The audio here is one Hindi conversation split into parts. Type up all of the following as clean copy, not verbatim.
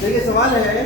देखिए सवाल है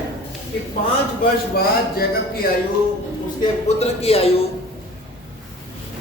कि 5 वर्ष बाद जैकब की आयु उसके पुत्र की आयु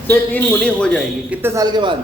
से 3 गुनी हो जाएगी। कितने साल के बाद?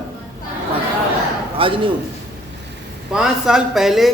5 आज नहीं हुई। 5 साल पहले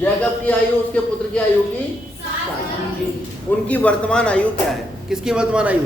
जैकब की आयु उसके पुत्र की आयु की 7। उनकी वर्तमान आयु क्या है? किसकी वर्तमान आयु?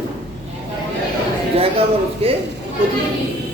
जैकब और उसके पुत्र।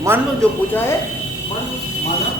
मान लो जो पूछा है माना।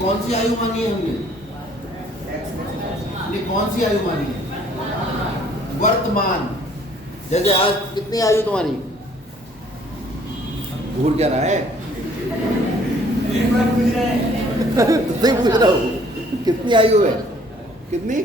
कौन सी आयु मानी है हमने? कौन सी आयु मानी है? वर्तमान। जैसे आज कितनी आयु तुम्हारी? भूल क्या रहा है? तुझसे पूछ रहा हूँ कितनी आयु है? कितनी?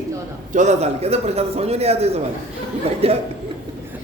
14 साल। कहते प्रशांत समझ में नहीं आती सवाल क्या?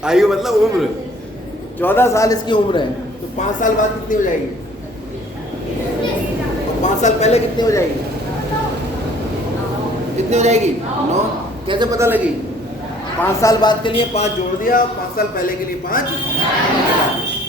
आयु मतलब उम्र। 14 साल इसकी उम्र है, तो 5 साल बाद कितनी हो जाएगी? 5 साल पहले कितनी हो जाएगी? कितनी हो जाएगी? 9। कैसे पता लगी? 5 साल बाद के लिए 5 जोड़ दिया, 5 साल पहले के लिए 5।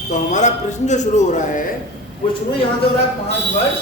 तो हमारा प्रश्न जो शुरू हो रहा है वो शुरू यहाँ से हो रहा है 5 वर्ष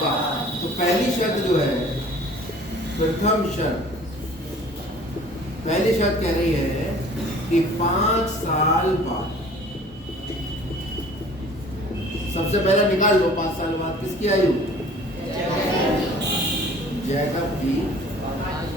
बाद। तो पहली शर्त जो है, प्रथम शर्त, पहली शर्त कह रही है कि 5 साल बाद। सबसे पहले निकाल लो 5 साल बाद किसकी आयु? जैकब की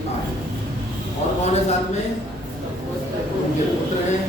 आयु। और कौन है साथ में? उनके पुत्र हैं।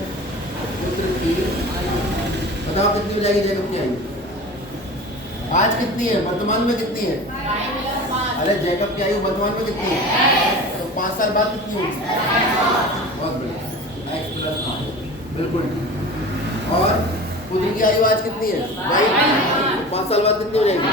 पुत्र की बताओ कितनी हो जाएगी जैकब की आयु? आज कितनी है? वर्तमान में कितनी है? अरे जैकब की आयु वर्तमान में कितनी है? तो 5 साल बाद कितनी होगी? बहुत बढ़िया, x + 5 बिल्कुल। और पुत्र की आयु आज कितनी है? 5 साल बाद कितनी हो जाएगी?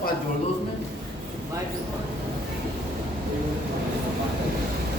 5 जोड़ दो उसमें।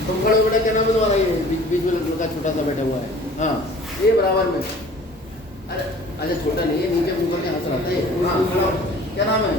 तुम खड़े बड़े क्या नाम है तुम्हारा? ये बीच में लड़का छोटा सा बैठा हुआ है। हाँ ये बराबर में। अरे अच्छा छोटा नहीं है, नीचे मुंह करके हंस रहा था ये। हाँ खड़ा। क्या नाम है?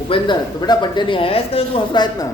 उपेंद्र। तो बेटा बर्थडे नहीं आया इसका जो तू हंस रहा है इतना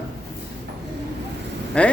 है?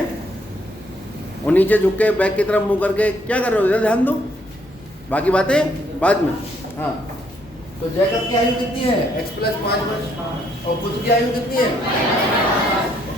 और नीचे झुक के बैग की तरफ मुंह करके क्या कर रहे हो? ध्यान दो, बाकी बातें बाद में। हाँ तो जैकब की आयु कितनी है? x + 5 वर्ष। और पुत्र की आयु कितनी है?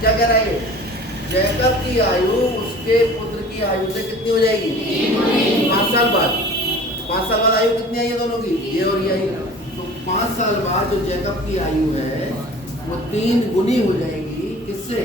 क्या कह रहा है ये? जैकब की आयु उसके पुत्र की आयु से कितनी हो जाएगी? 5 साल बाद। 5 साल बाद आयु कितनी आई है दोनों की? ये और ये आई। तो 5 साल बाद जो जैकब की आयु है वो 3 गुनी हो जाएगी। किससे?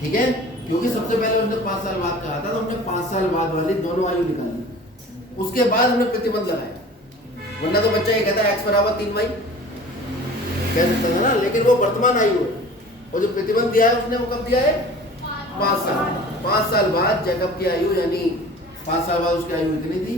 ठीक है, क्योंकि सबसे पहले हमने 5 साल बाद कहा था, तो हमने 5 साल बाद वाली दोनों आयु निकाली। उसके बाद हमने प्रतिबंध लगाया, वरना तो बच्चा ये कहता है x = 3y कह सकता था ना, लेकिन वो वर्तमान आयु है। और जो प्रतिबंध दिया है उसने वो कब दिया है? 5 साल। 5 साल बाद जैकब की आयु, यानी 5 साल बाद उसकी आयु इतनी थी,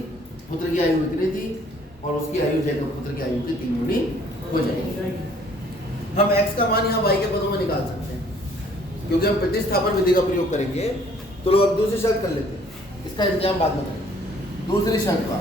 पुत्र की आयु इतनी थी, और उसकी आयु जैकब पुत्र की आयु की 3 गुनी हो जाएगी। हम x का मान यहाँ y के पदों में निकाल सकते हैं, क्योंकि हम प्रतिस्थापन विधि का प्रयोग करेंगे। तो लोग अब दूसरी शर्त कर लेते हैं, इसका इंतजाम बाद में करेंगे। दूसरी शर्त का,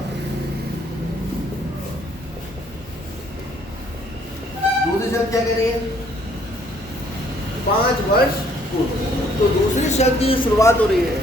दूसरी शर्त क्या कह रही है? 5 वर्ष पूर्व। तो दूसरी शर्त की जो शुरुआत हो रही है,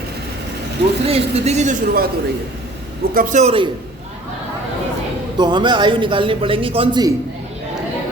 दूसरी स्थिति की जो शुरुआत हो रही है, वो कब से हो रही है? तो हमें आयु निकालनी पड़ेगी कौन सी?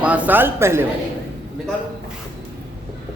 5 साल पहले वाली। निकालो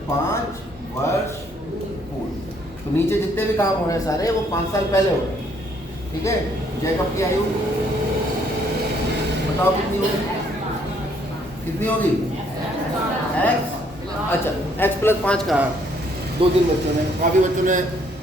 5 वर्ष पूर्व। तो नीचे जितने भी काम हो रहे हैं सारे वो 5 साल पहले हो रहे। ठीक है, जैकब की आयु बताओ कितनी होगी? कितनी होगी? x। अच्छा x + 5 का 2-3 बच्चों ने, काफ़ी बच्चों ने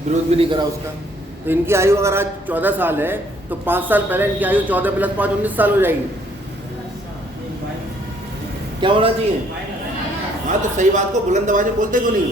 विरोध भी नहीं करा उसका। तो इनकी आयु अगर आज 14 साल है तो 5 साल पहले इनकी आयु 14 + 5 19 साल हो जाएगी। क्या होना चाहिए? हाँ तो सही बात को बुलंद आवाज में बोलते क्यों नहीं?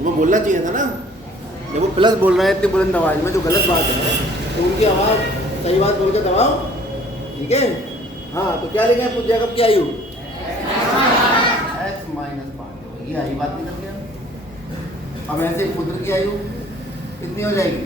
वो बोलना चाहिए था ना। जब वो प्लस बोल रहे हैं इतनी बुलंद आवाज में, जो गलत बात है, तो उनकी आवाज़ सही बात बोल के दबाओ। ठीक है, हाँ तो क्या लिखा है? जैकब की आयु x - 5। आई बात निकल गया। अब ऐसे पुत्र की आयु कितनी हो जाएगी?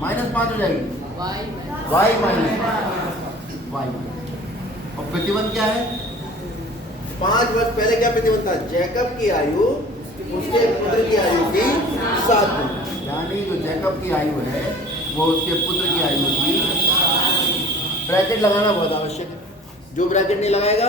-5 हो जाएगी। y minus y। और प्रतिबंध क्या है? 5 वर्ष पहले क्या प्रतिबंध था? जैकब की आयु उसके पुत्र की आयु की 7 गुना, यानी जो जैकब की आयु है वो उसके पुत्र की आयु की। ब्रैकेट लगाना बहुत आवश्यक है, जो ब्रैकेट नहीं लगाएगा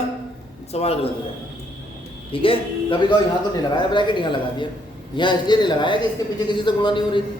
सवाल गलत हो जाएगा। ठीक है, कभी कभी यहाँ तो नहीं लगाया ब्रैकेट, यहाँ लगा दिया। यहाँ इसलिए नहीं लगाया कि इसके पीछे किसी से गुणा नहीं हो रही थी,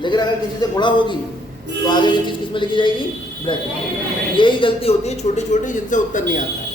लेकिन अगर किसी से गुणा होगी तो आगे की चीज़ किस में लिखी जाएगी? ब्रैकेट। यही गलती होती है छोटी छोटी, जिनसे उत्तर नहीं आता है।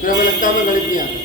फिर हमें लगता है हमें गणित नहीं आता।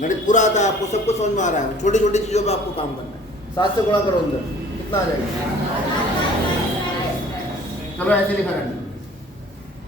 गणित पूरा आता है, आपको सब कुछ समझ में आ रहा है, छोटी छोटी चीज़ों पर आपको काम करना है। 7 से गुणा करो अंदर, कितना आ जाएगा? चलो ऐसे लिखा रहना।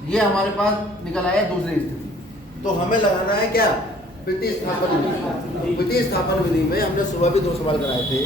ये हमारे पास निकल आया दूसरी स्थिति। तो हमें लगाना है क्या? प्रतिस्थापन विधि। प्रतिस्थापन विधि में हमने सुबह भी 2 सवाल कराए थे,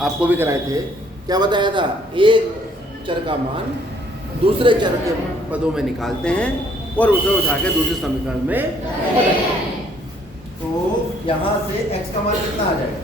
आपको भी कराए थे। क्या बताया था? एक चर का मान दूसरे चर के पदों में निकालते हैं और उसे उठा के दूसरे समीकरण में बदलते हैं। तो यहाँ से x का मान कितना आ जाएगा?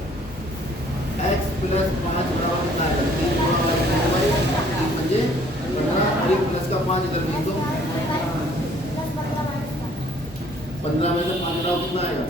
x + 5 कितना आ जाएगा? 3 प्लस का 5 इधर लिख दो। 15 में से 5 घटाओ, कितना आएगा?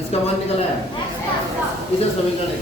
इसका मान निकला है, इसे समीकरण है।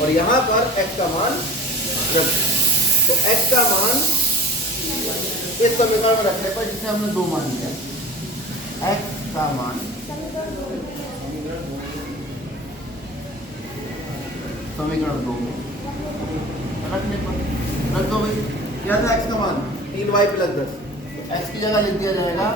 और यहाँ पर x का मान रख, तो x का मान इस समीकरण में रखने पर, जिससे हमने 2 मान लिया, x का मान समीकरण 2 में रखने पर रख दो भाई। क्या था x का मान? 3y + 10। तो x की जगह लिख दिया जाएगा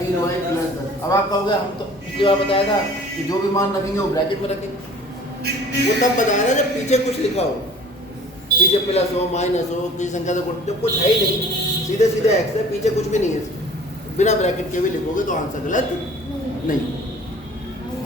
3y + 10। अब आप कहोगे हम तो पिछली बार बताया था कि जो भी मान रखेंगे वो ब्रैकेट में रखेंगे। वो तब बताया ना जब पीछे कुछ लिखा हो, पीछे प्लस हो माइनस हो, किसी संख्या से जब कुछ है ही नहीं, सीधे सीधे x है, पीछे कुछ भी नहीं है, बिना ब्रैकेट के भी लिखोगे तो आंसर गलत नहीं।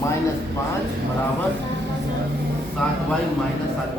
-5 बराबर 7y - 7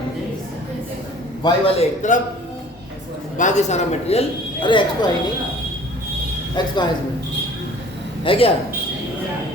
y वाले एक तरफ, बाकी सारा मटेरियल। अरे x तो है ही नहीं, x कहाँ है इसमें? है क्या?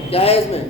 क्या है इसमें?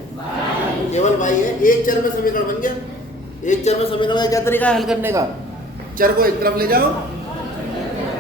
केवल y है। एक चर में समीकरण बन गया। एक चर में समीकरण का क्या तरीका है हल करने का? चर को एक तरफ ले जाओ,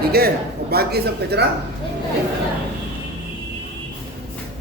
ठीक है, और बाकी सब कचरा।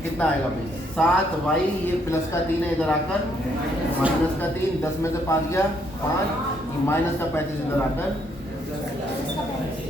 कितना आएगा भाई? 7y, ये प्लस का 3 है इधर आकर, माइनस का 3, 10 में से 5 गया 5, ये माइनस का 35 इधर आकर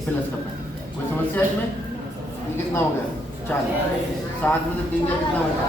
प्लस का 35। कोई समस्या है इसमें? ये कितना हो गया? 40। 7 में से 3 गया, कितना होगा?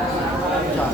4।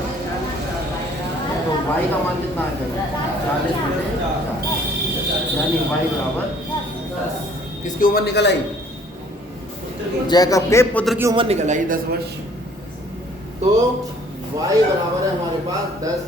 तो y का मान कितना आ जाएगा? 40 में से 4, यानी y बराबर किसकी उम्र निकल आई? जैकब के पुत्र की उम्र निकल आई 10 वर्ष। तो y बराबर है हमारे पास 10।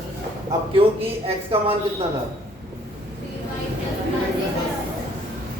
अब क्योंकि x का मान कितना था?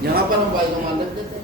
यहाँ पर हम y का मान रख देते हैं।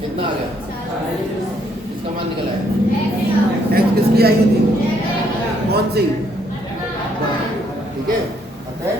कितना आ गया? इसका मान निकला है। x किसकी आयु थी? कौन सी? ठीक है, अतः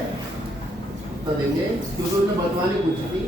तो देंगे क्योंकि उसने वर्तमान पूछी थी।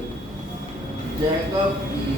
जैकब की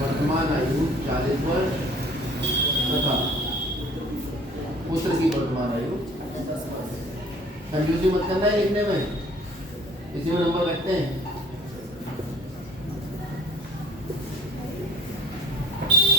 वर्तमान आयु 40 वर्ष तथा पुत्र की वर्तमान आयु 10 वर्ष। कंफ्यूजन मत करना है लिखने में, इसी में नंबर रखते हैं।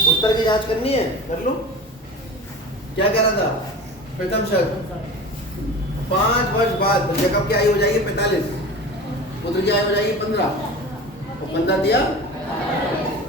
उत्तर की जांच करनी है, कर लो। क्या कह रहा था? प्रथम शर्त 5 वर्ष बाद जैकब की आयु हो जाएगी 45, पुत्र की आयु हो जाएगी 15, और 15 दिया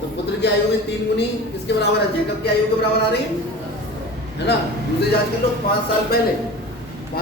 तो पुत्र की आयु 3 गुनी किसके बराबर है? जैकब की आयु के बराबर आ रही है ना। दूसरी जांच कर लो। 5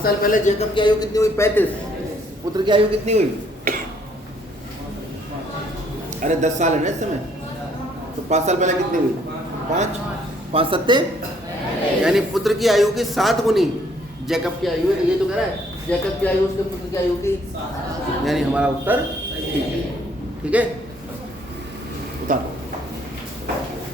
साल पहले जैकब की आयु कितनी हुई? 35। पुत्र की आयु कितनी हुई? अरे 10 साल है ना इस समय, तो 5 साल पहले कितनी हुई? 5 7 यानी पुत्र की आयु की 7 गुनी जैकब की आयु है। ये तो कह रहा है जैकब की आयु उसके पुत्र की आयु की, यानी हमारा उत्तर ठीक है। ठीक है।